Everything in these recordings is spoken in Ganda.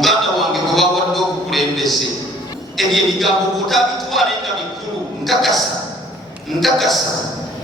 muganda wange gwe bawadde obukulembeze ebyo ebigambo bw'otabitwale nga bikulu nkakasa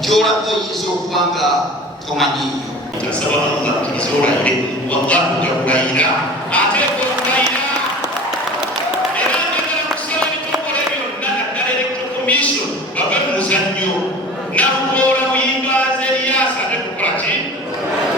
gy'olaga oyinza okuba nga tomanyiiyo. Asaba Allah akkiriza olayire wallahu takulayira ateeka okulayira era njagala kusaba ebitongole byonna naddala electoral commission bave mu muzannyo Nalukoola muyimbaza Eriyaasa ate tukola ki?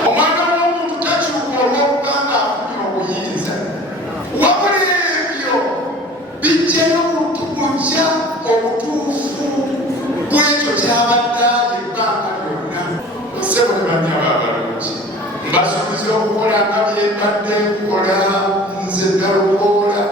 Omwana w'omuntu takyuka olw'okugamba afunye obuyinza wabula ebyo bijjayo okutugujja obutuufu bw'ekyo kyabadde ebbanga lyonna. Ssebo ne banyaba abalungi mbasuubiza okukola nga bye mbadde nkola nze Nalukoola.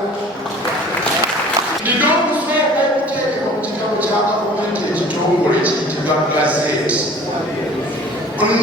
Nina okusooka okuteekera mu kitabo kya gavumenti ekitongole kiyitibwa gazeti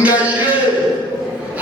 ndayire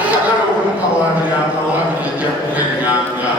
ayagala okumukawaanira akawaanira ejja kugeŋŋanga.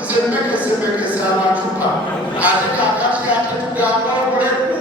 Nze mmekese amatupa ate kakati ate tugamba obuleku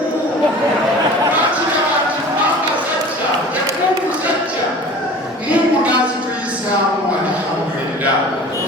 Mungu nazituyisaamu alhamdulillah.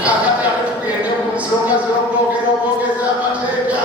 Kakati ate tugende ku nsonga z'okwogeza amateeka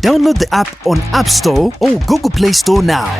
Download the app on App Store or Google Play Store now.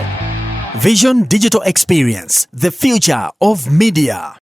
Vision Digital Experience, the future of media.